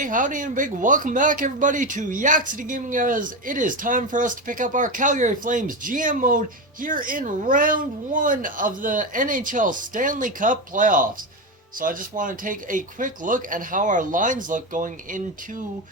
Hey, howdy and big welcome back everybody to Yak City Gaming, as it is time for us to pick up our Calgary Flames GM mode here in round 1 of the NHL Stanley Cup playoffs. So I just want to take a quick look at how our lines look going into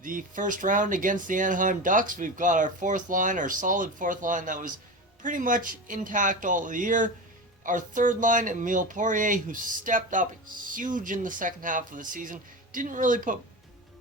the first round against the Anaheim Ducks. We've got our fourth line, our solid fourth line that was pretty much intact all the year. Our third line, Emile Poirier, who stepped up huge in the second half of the season. Didn't really put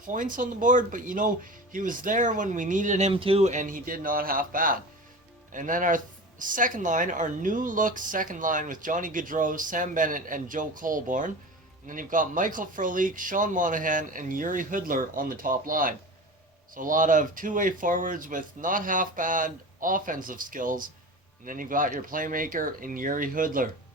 points on the board, but you know, he was there when we needed him to, and he did not half bad. And then our second line, our new look second line with Johnny Gaudreau, Sam Bennett, and Joe Colborne. And then you've got Michael Frolik, Sean Monahan, and Yuri Hoodler on the top line. So a lot of two-way forwards with not half bad offensive skills. And then you've got your playmaker in Yuri Hoodler.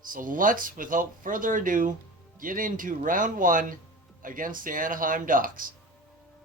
So let's, without further ado, get into round 1 against the Anaheim Ducks.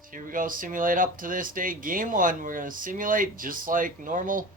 So here we go, simulate up to this day. Game 1, we're going to simulate just like normal.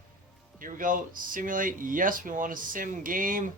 Here we go, simulate. Yes, we want to sim game.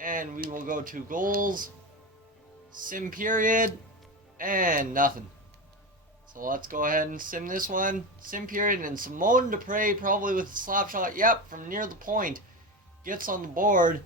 And we will go to goals, sim period, and nothing. So let's go ahead and sim this one. Sim period, and Simone Dupre probably with a slap shot. Yep, from near the point. Gets on the board.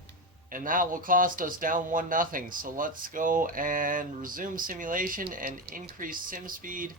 And that will cost us down 1-0. So let's go and resume simulation and increase sim speed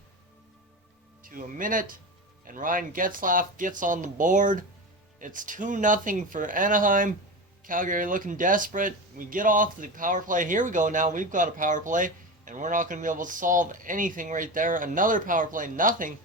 to a minute. And Ryan Getzlaf gets on the board. It's 2-0 for Anaheim. Calgary looking desperate. We get off the power play. Here we go now. We've got a power play. And we're not going to be able to solve anything right there. Another power play, nothing.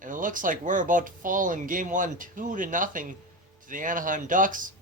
And it looks like we're about to fall in game 1, 2-0 to the Anaheim Ducks.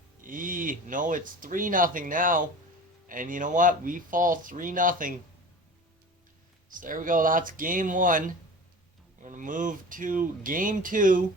No, it's 3-0 now. And you know what? We fall 3-0. So there we go. That's game 1. We're going to move to game 2.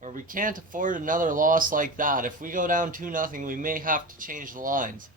Where we can't afford another loss like that. If we go down 2-0, we may have to change the lines.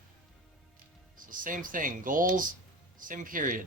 So same thing. Goals, sim period.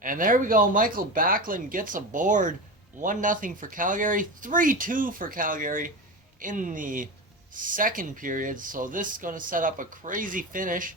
And there we go. Michael Backlund gets a board. 1-0 for Calgary. 3-2 for Calgary in the second period. So this is going to set up a crazy finish,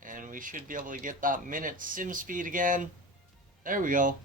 and we should be able to get that minute sim speed again. There we go.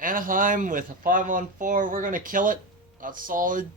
Anaheim with a 5-on-4. We're going to kill it. That's solid.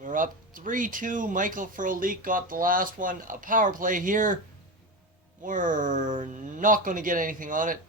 We're up 3-2. Michael Frolik got the last one. A power play here. We're not going to get anything on it.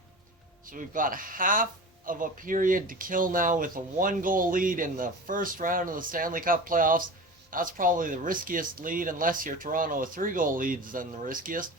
So we've got half of a period to kill now with a 1-goal lead in the first round of the Stanley Cup playoffs. That's probably the riskiest lead, unless you're Toronto with 3-goal leads, then the riskiest.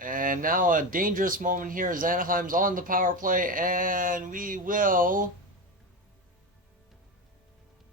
And now a dangerous moment here as Anaheim's on the power play, and we will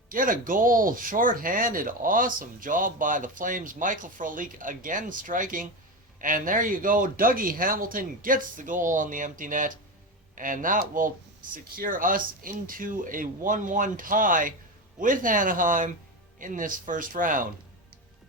get a goal shorthanded. Awesome job by the Flames. Michael Frolik again striking, and there you go. Dougie Hamilton gets the goal on the empty net, and that will secure us into a 1-1 tie with Anaheim in this first round.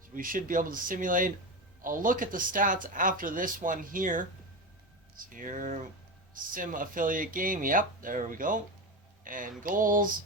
So we should be able to simulate. I'll look at the stats after this one here. So here, sim affiliate game. Yep, there we go. And goals.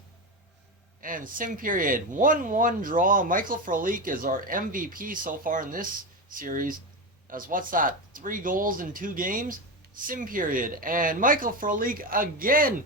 And sim period. 1-1 draw. Michael Frolik is our MVP so far in this series. As what's that? 3 goals in 2 games? Sim period. And Michael Frolik again.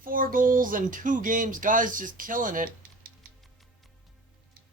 4 goals in 2 games. Guys just killing it.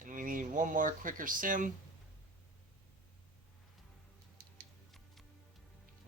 And we need one more quicker sim.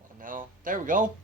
Well, now, there we go.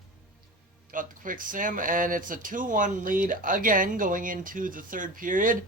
Got the quick sim, and it's a 2-1 lead again going into the third period.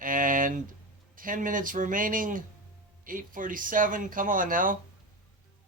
And 10 minutes remaining. 8:47. Come on now.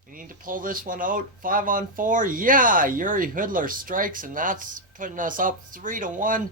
We need to pull this one out. 5-on-4. Yeah, Yuri Hoodler strikes, and that's putting us up 3-1. And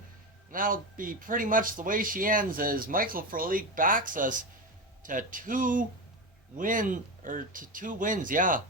that'll be pretty much the way she ends, as Michael Frolik backs us to 2 wins. Yeah.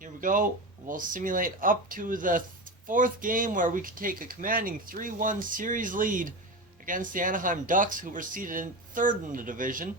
Here we go. We'll simulate up to the fourth game, where we could take a commanding 3-1 series lead against the Anaheim Ducks, who were seated in third in the division.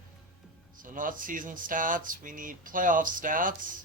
So not season stats, we need playoff stats.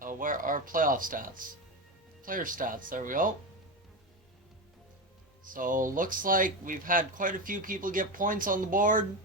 Where are playoff stats? Player stats, there we go. So looks like we've had quite a few people get points on the board.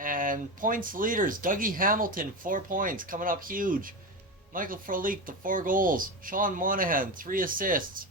And points leaders, Dougie Hamilton, 4 points, coming up huge. Michael Frolik, the 4 goals. Sean Monahan, 3 assists.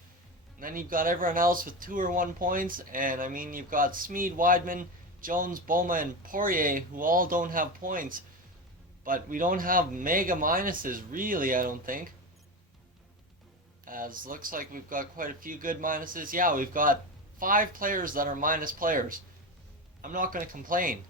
And then you've got everyone else with 2 or 1 points. And I mean, you've got Smead, Weidman, Jones, Boma, and Poirier, who all don't have points. But we don't have mega minuses, really, I don't think. As looks like we've got quite a few good minuses. Yeah, we've got 5 players that are minus players. I'm not going to complain.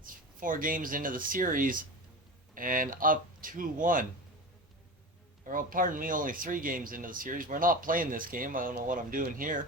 It's 4 games into the series and up 2-1. Or, pardon me, only 3 games into the series. We're not playing this game. I don't know what I'm doing here.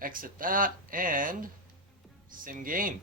Exit that and sim game.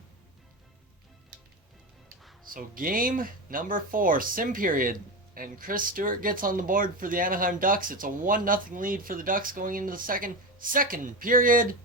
So game number 4, sim period. And Chris Stewart gets on the board for the Anaheim Ducks. It's a 1-0 lead for the Ducks going into the second period.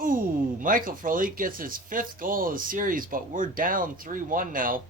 Ooh, Michael Frolik gets his 5th goal of the series, but we're down 3-1 now.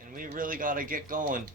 And we really got to get going.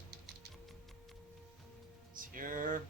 It's here.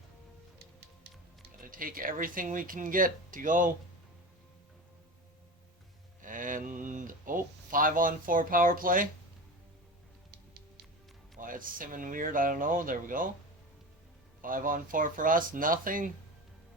Got to take everything we can get to go. And, 5-on-4 power play. Why it's simming weird, I don't know. There we go. 5-on-4 for us, nothing.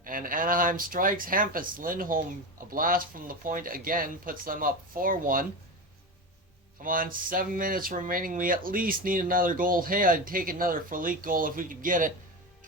And Anaheim strikes. Hampus Lindholm, a blast from the point again, puts them up 4-1. Come on, 7 minutes remaining. We at least need another goal. Hey, I'd take another Frolik goal if we could get it.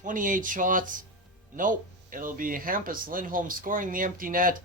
28 shots. Nope. It'll be Hampus Lindholm scoring the empty net.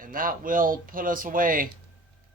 And that will put us away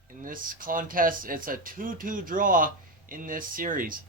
in this contest. It's a 2-2 draw in this series.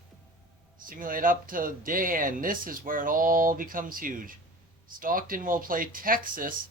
Simulate up to day, and this is where it all becomes huge. Stockton will play Texas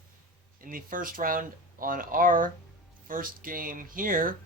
in the first round on our first game here.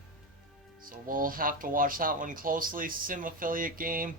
So we'll have to watch that one closely. Sim affiliate game.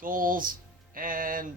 Goals, and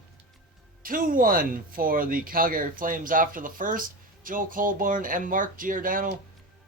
2-1 for the Calgary Flames after the first. Joe Colborne and Mark Giordano.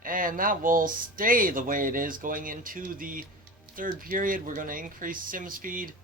And that will stay the way it is going into the third period. We're going to increase sim speed.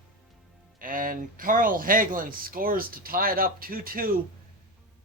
And Carl Hagelin scores to tie it up 2-2.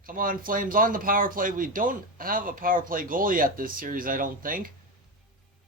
Come on, Flames, on the power play. We don't have a power play goal yet this series, I don't think.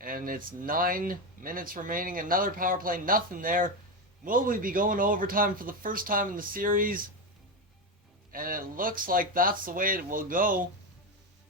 And it's 9 minutes remaining. Another power play, nothing there. Will we be going to overtime for the first time in the series? And it looks like that's the way it will go,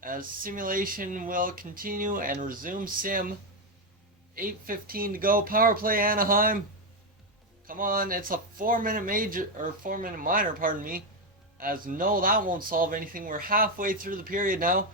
as simulation will continue and resume sim. 8:15 to go. Power play, Anaheim. Come on, it's a 4-minute major, or 4-minute minor, pardon me. As no, that won't solve anything. We're halfway through the period now.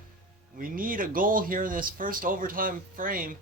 We need a goal here in this first overtime frame.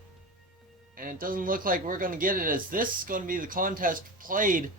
And it doesn't look like we're going to get it, as this is going to be the contest played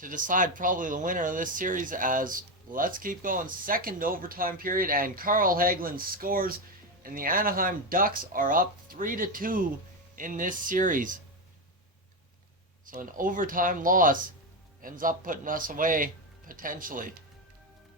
to decide probably the winner of this series. As let's keep going. Second overtime period, and Carl Hagelin scores. And the Anaheim Ducks are up 3-2 in this series. So an overtime loss ends up putting us away, potentially.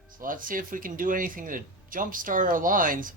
So let's see if we can do anything to jumpstart our lines.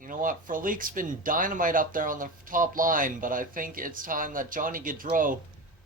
You know what, Frolik's been dynamite up there on the top line, but I think it's time that Johnny Gaudreau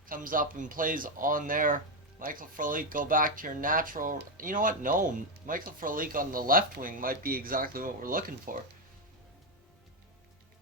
comes up and plays on there. Michael Frolik, go back to your natural... You know what, no, Michael Frolik on the left wing might be exactly what we're looking for.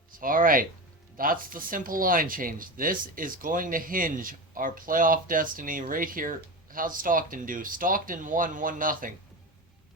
So alright. That's the simple line change. This is going to hinge our playoff destiny right here. How's Stockton do? Stockton won 1-0.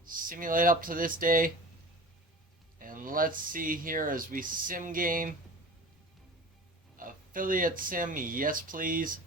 Simulate up to this day. And let's see here as we sim game. Affiliate sim, yes please.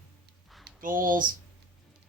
Goals.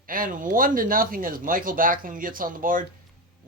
And 1-0 as Michael Backlund gets on the board.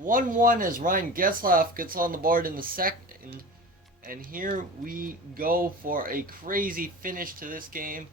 1-1 as Ryan Getzlaff gets on the board in the second. And here we go for a crazy finish to this game.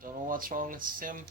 Don't know what's wrong with sim.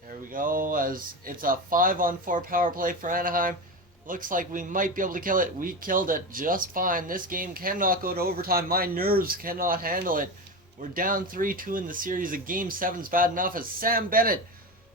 There we go, as it's a 5-on-4 power play for Anaheim. Looks like we might be able to kill it. We killed it just fine. This game cannot go to overtime. My nerves cannot handle it. We're down 3-2 in the series. A game 7's bad enough, as Sam Bennett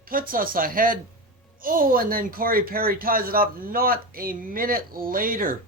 puts us ahead. Oh, and then Corey Perry ties it up not a minute later.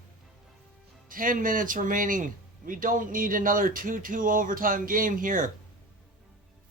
10 minutes remaining. We don't need another 2-2 overtime game here.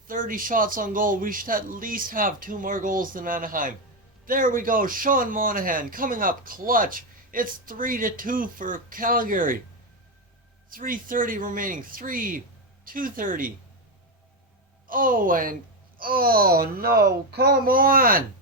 30 shots on goal. We should at least have 2 more goals than Anaheim. There we go. Sean Monahan coming up clutch. It's 3-2 for Calgary. 3:30 remaining. 2:30. Oh, and oh no, come on!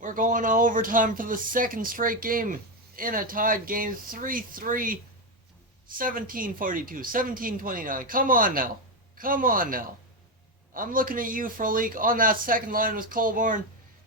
We're going to overtime for the second straight game in a tied game. 3-3, 17:42, 17:29. Come on now. Come on now. I'm looking at you, Frolik, on that second line with Colborne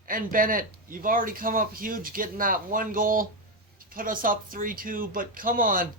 and Bennett. You've already come up huge getting that one goal to put us up 3-2, but come on.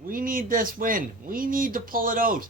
We need this win. We need to pull it out.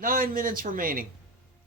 9 minutes remaining.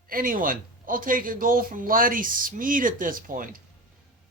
Anyone. I'll take a goal from Laddie Smeed at this point.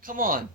Come on.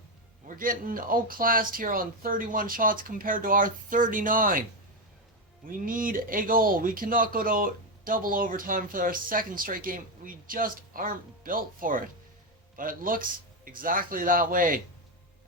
We're getting outclassed here on 31 shots compared to our 39. We need a goal. We cannot go to double overtime for our second straight game. We just aren't built for it. But it looks exactly that way.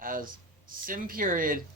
As sim period.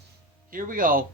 Here we go.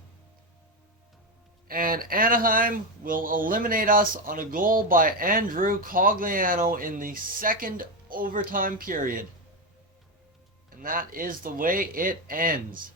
And Anaheim will eliminate us on a goal by Andrew Cogliano in the second overtime period. And that is the way it ends.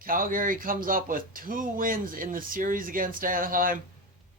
Calgary comes up with 2 wins in the series against Anaheim,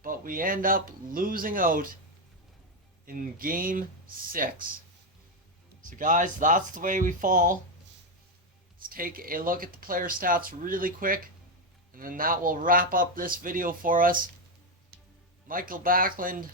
but we end up losing out in Game 6. So guys, that's the way we fall. Let's take a look at the player stats really quick, and then that will wrap up this video for us. Michael Backlund,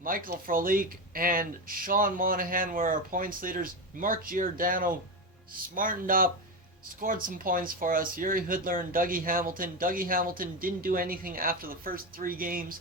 Michael Frolik, and Sean Monahan were our points leaders. Mark Giordano smartened up, scored some points for us. Yuri Hoodler and Dougie Hamilton. Dougie Hamilton didn't do anything after the first 3 games.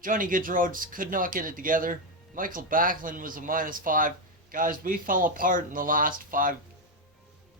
Johnny Gaudreau just could not get it together. Michael Backlund was a -5. Guys, we fell apart in the last 5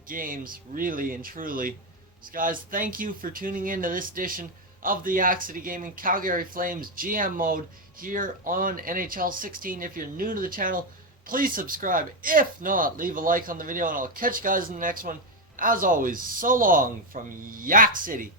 games, really and truly. So guys, thank you for tuning in to this edition of the Yak City Gaming Calgary Flames GM mode here on NHL 16. If you're new to the channel, please subscribe. If not, leave a like on the video, and I'll catch you guys in the next one. As always, so long from Yak City.